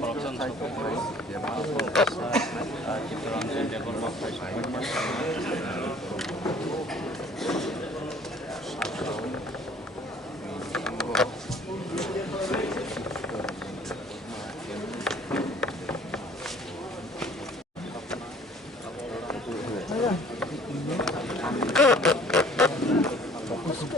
Corruption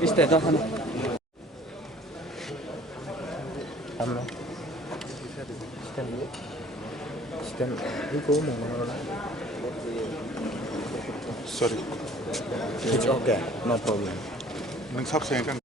Istedo sana. Ano? Stem 이거 먹는 Sorry. It's okay, no problem. Mình sắp xếp kan.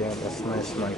Yeah, that's nice man.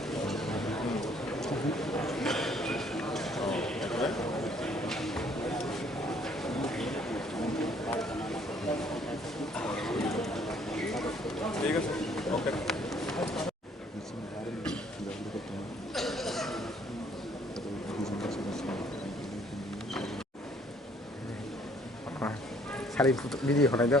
Saling foto video hồi đó.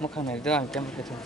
Một khang này đưa cái cái chân.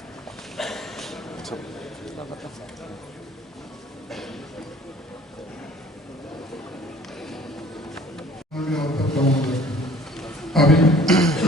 আমি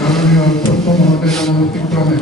মাননীয় অধ্যক্ষ মহোদয়ের অনুমতিক্রমে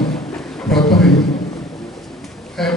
প্রথমে এক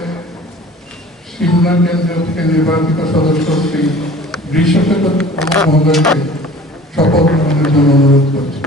সিমনা কেন্দ্র থেকে নির্বাচিত সদস্য শ্রী বৃষশেখর মহোদয়কে শপথ গ্রহণের জন্য অনুরোধ করছি।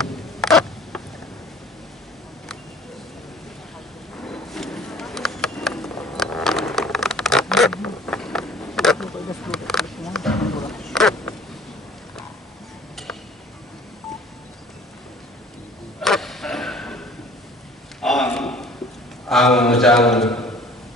Ang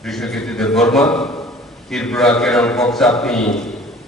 Bishokiti de Burma, Tripura Kerang Poksapi,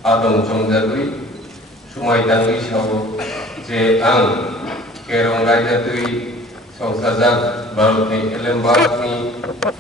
Adong Chongzagui, Swmai Tangi Shao, Je Ang, Kerang Raijatui, Songsazak, Barutni Elembakni,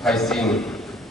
Haising,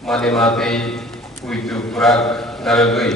Manemate, Puitu Purak, Naragui,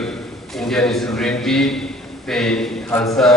Indian sovereignty, Te Hansa,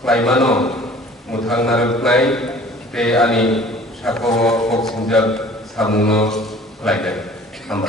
Klaimano, Muthang Naragnai, Te Ani, Shako Poksinjak, Samuno Laida, Hamba.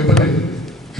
এবারে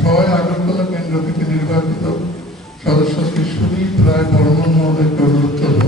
6 আগরতলা কেন্দ্র থেকে নির্বাচিত সদস্য শ্রী সুদীপ রায় বর্মন মহোদয়কে অনুরোধ করব।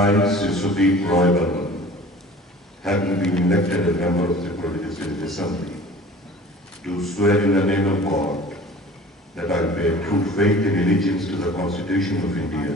I, Sri Sudeep Roy Burman, having been elected a member of the Tripura Legislative Assembly, do swear in the name of God that I will bear true faith and allegiance to the Constitution of India,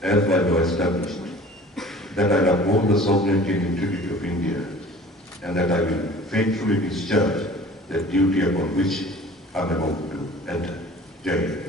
as by law established, that I will uphold the sovereignty and integrity of India, and that I will faithfully discharge the duty upon which I am about to enter. Jai Hind.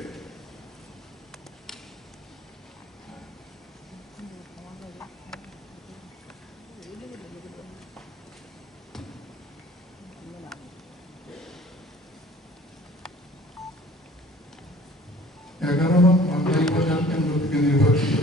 বাজার কেন্দ্র থেকে নির্বাচিত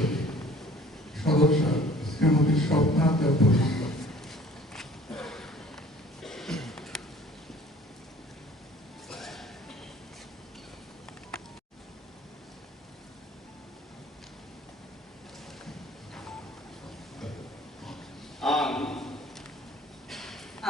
সদস্য Shrimati Swapna Debbarma.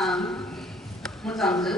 Ang Muzangzu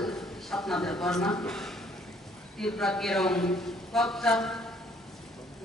Sapna Deborma Tipra Kerong Kokchap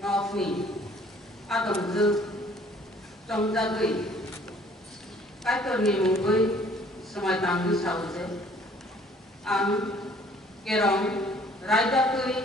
Nofni Adamzu Chongjagui Kaitorni Mungui Swmai tang Sauze Ang Kerong Raidakui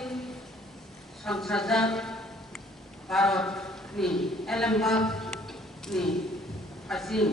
Sangsajak Barot Ni Elembak Ni Asim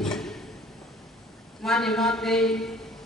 Mani mate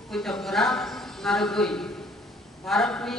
kucapura narugui Bharat ni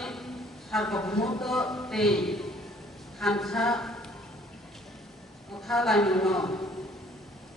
sarvabhaumoto te khansa uthalai muno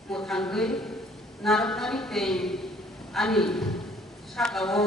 muthangui naruknani te ani sakao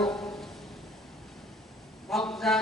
bokja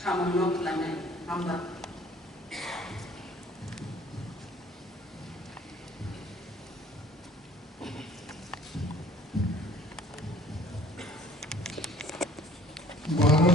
samangno khlane hamba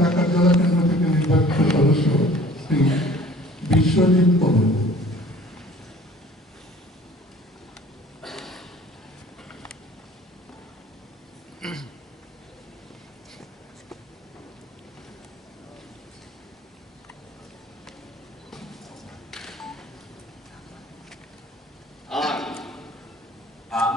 Dhaka জেলা কেন্দ্র থেকে নির্বাচিত সদস্য শ্রী বিশ্বজিৎ কমল।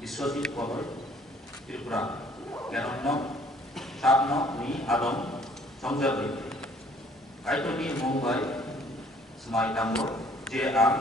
বিশ্বজিৎ কমল ত্রিপুরা কেনন্ন সাবন নি আদম সংজাতি কাইটনি মুম্বাই স্মাই তাঙ্গর যে আং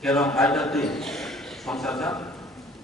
কেরং আইদাতে সংসাজা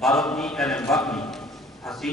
ভারতনি এলেমবাগনি হাসি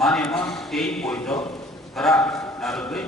মানেমা তেই বৈধ করা নারগৈ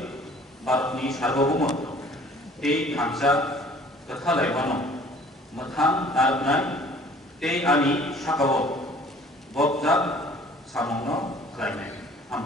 ভারতনি সার্বভৌমত্ব তেই খামসা কথালাইবানো মথাং নারগনাই তেই আনি সাকাব বকজাব সামংন খালাইনাই হাম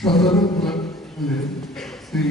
সদর শ্রী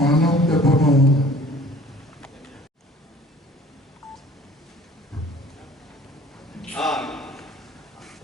মানব Debbarma.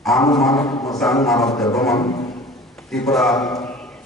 Ang manuk masang manuk deborman Tipra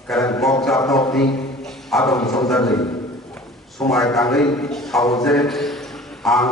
karen bok chapnok ni adom songjagui swmai tangui thauze ang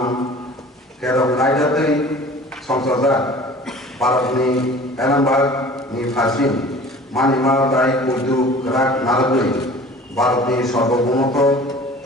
kerong raidatui songsajak Bharatni Elembag ni Phasim Manima dai puidu kerak naragui Bharatni sarvabhaumoto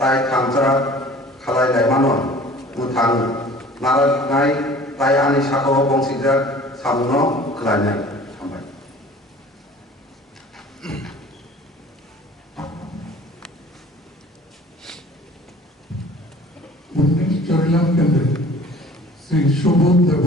tai khamsa khalai laimanon muthang naragnai tai ani sakao bongsijak samno khlainai hambai। Charilam কেন্দ্রে শ্রী সুবোধ দেব।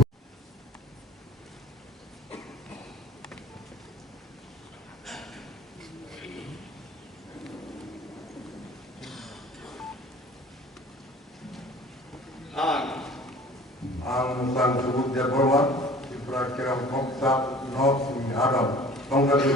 Ang musang Suboth Deborma Tipra Kerong Kokchap Nok Sing Adam Songjagui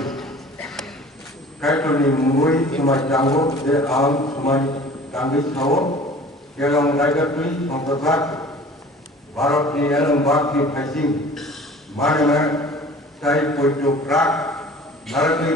Kaitoni Mungui Swmai Tango Je Ang Swmai Tangui Sao Kerong Raidatui Songsajak Bharatni Elembag ni Phasim Manima Tai Poitu Krak Naragui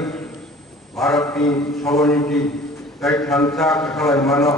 Bharatni sovereignty Tai khamsa kathalai mano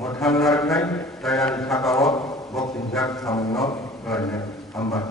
mothang naragkai tai an sakao boksinjak samungno khlainai hambai।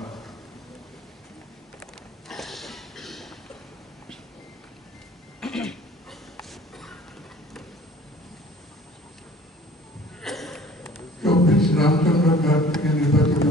Ramchandra ঘাট থেকে নির্বাচিত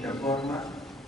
Deborma,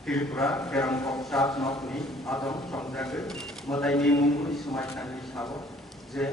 Tripura, Kerong Koksap Nokni, Adong Songjagu, Motaini Mungu, Swmai Tangi Sabo, Je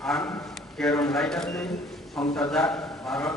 Ang, Kerong Raidati, Songsajak, Barok,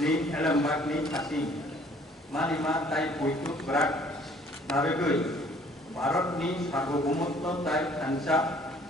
Ni Elembak Ni Kasing, Malima Tai Puitu Berat, Naragui, Barok Ni Sago Bumutno Tai Kansa,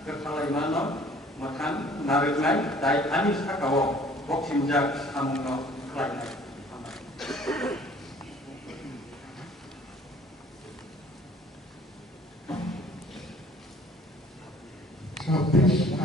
Kertalaimano, Matan Naragnai, Tai Anis Akawo, Boksimjak Samungno, Klainai.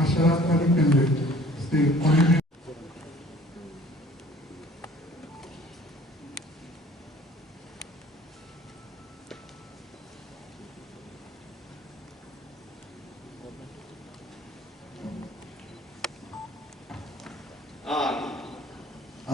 আশারাত Ali কেন্দ্রে Shri Anil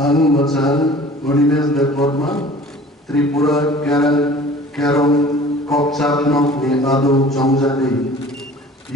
Ang Machan, Urimes de Forma, Tripura, Kerong, Kokchap Nok ni Adong Jongjali,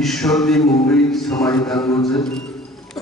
Ishwardi Mungri, Swmai Tanguze,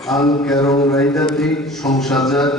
Ang Kerong Raidati, Songsajak,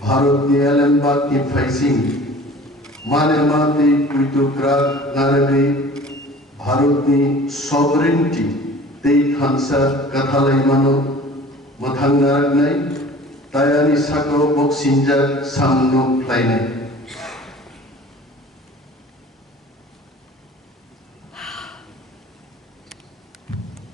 Bharat ni Elembak ni Faising, Manemati, Kuitukrak, Narabi, Bharat ni Sovereignty, Tei Khansa, Kathalaimano, Mathang Naragnai, Tayani Sako Boksinjak Samno Plaine.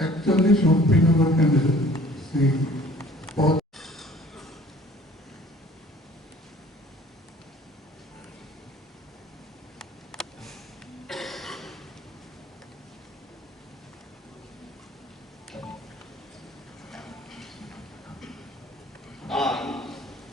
Actually, Shopinagar Kendra, Shri পদ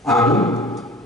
Ang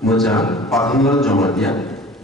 Machan, Pathangal Jomatia,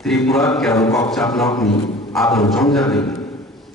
Tripura, Kerong Kokchap Nokni, Adong Jongjali,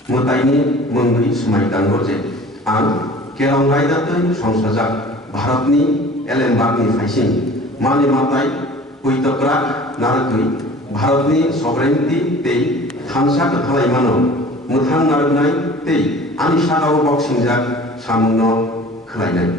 Motaini Mungri Swmai Tangoje, Ang Kerong Raidati, Songsajak, Bharatni, Elembakni Faising, Mani Matai, Puitokrak, Naragui, Bharatni, Sovereignty, Tei, Thansa Kathalaimano, Muthang Naragnai, Tei, Anisakao Boksingjak, Samungno, Klainai.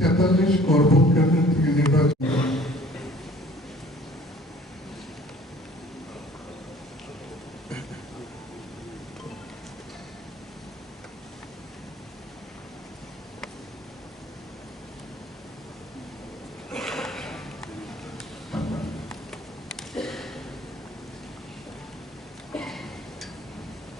তেতাল্লিশ করবুক কেন্দ্র থেকে নির্বাচিত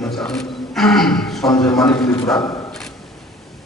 Machan Sanjay Mani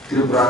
Tripura,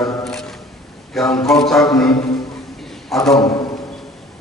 Kerong Kokchap ni Adong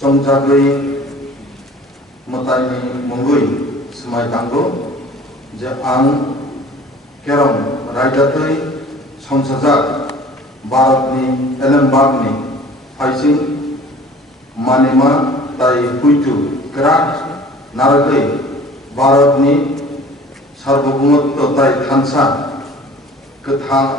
Jongjali, Motaini Mungui, Swmai Tango, Je Ang Kerong Raidati, Songsajak, Bharat ni Elembak ni Faising, Manima Tai Puitu Kerak, Naragui, Bharat ni Sarvabhumutva Tai Khansa,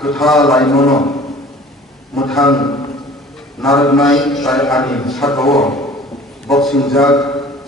Kathalaimano, Muthang Naragnai Tai Ani Sakawo, Boksingjak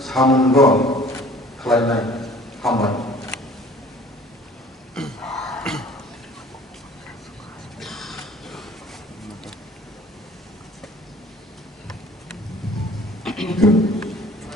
Samungno, Klainai. Hambai.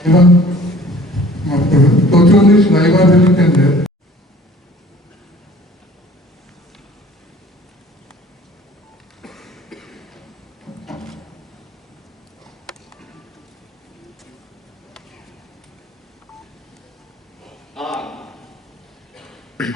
এবং ৪৪ লাইবার valley কেন্দ্রে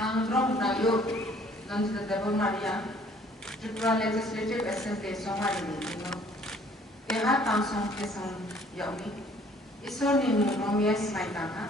Ang Rong Nayuk, Nanjika Debor Maria, Tripura Legislative Assembly Somali Meeting, Keha Tangsong Kesong Yomi, Isoni Mumia Smaitanga,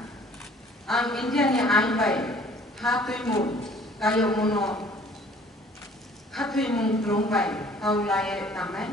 Ang India ni Aibai, Hatui Mun, Kayo Muno, Hatui Mun Trongbai, Kaulaye Tamai,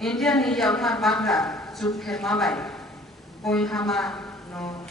India ni Yauka Bagra, Zukhe Mabai, Boy Hama no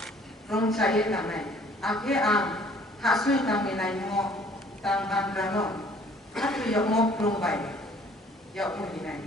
Rong Chaye Tamai, Ake Ang, Hasui Tangi Nai Mo, Tang Angrano, Hatui Yok Mo Trongbai, Yok Muhinai.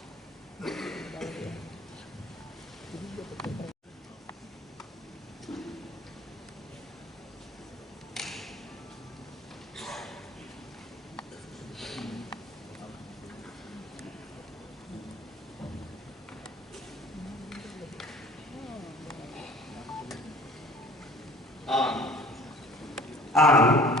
Ang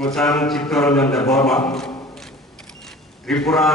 Musang Chiptoranjan Borma Tripura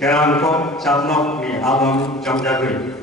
Kerangkok Chaplok ni Adam Jongjagui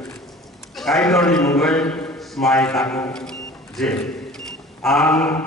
Kaidori Mungoi Swmai Taku Je Ang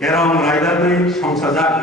Kerong Raidadui Songsajak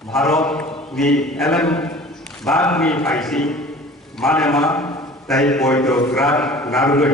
Bharat ni Ellen Bag ni Paisi Manema Tai Poito Grat Narugui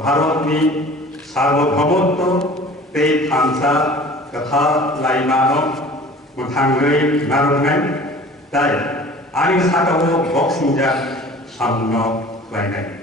Bharat ni Sarvabhaumotto Tei Thansa Katha Laimano Muthangui Narungai Tai Ani Sakawo Boxingja Samno Lainai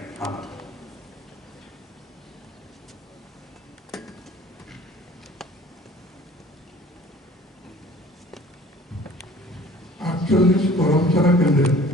Actually, Paramsara Kendra.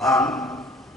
Ang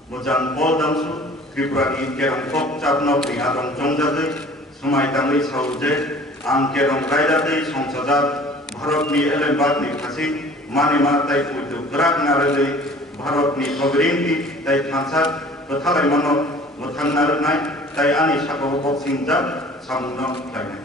Mojang Pol Damsu Tripura ni Kerongkok Chapnok ni Adong Jongjagui Swmai Tangui Sauje Ang Kerong Raidadui Songsajak Bharat ni Elembag ni Khasi Manema Tai Puitu Gerak Naradui Bharat ni Pogrinti Tai Thansat Kathalai Mano Muthang Narunai Tai Ani Sakawo Boxingja Samno Lainai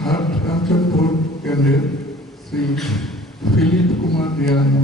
Answer Board Kendra Sri Philip Kumar Dhyana.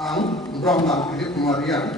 Ang Brahma Philip Kumar Dhyana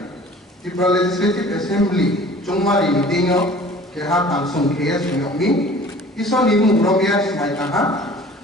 Tipra Legislative Assembly Chungmari Midingo Keha Tangsung KS Nyokmi Ison Nimu Bromia Swmai Taha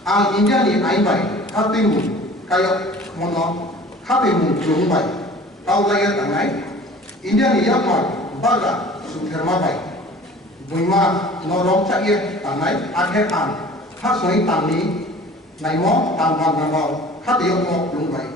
Ang India ni Aibai Katimu Kayok Mono Katimu Chungbai Taulaya Tangai India ni Yakmar Baga Suthermabai Buima Norong Chakye Tangai Akher An Hasoi Tangni Naimo Tangwan Namo Kati Yokmo Lungbai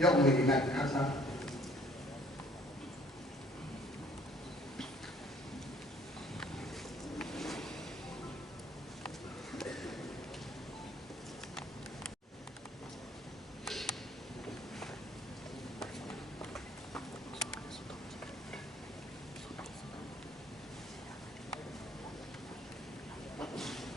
Yok Medinai Kasa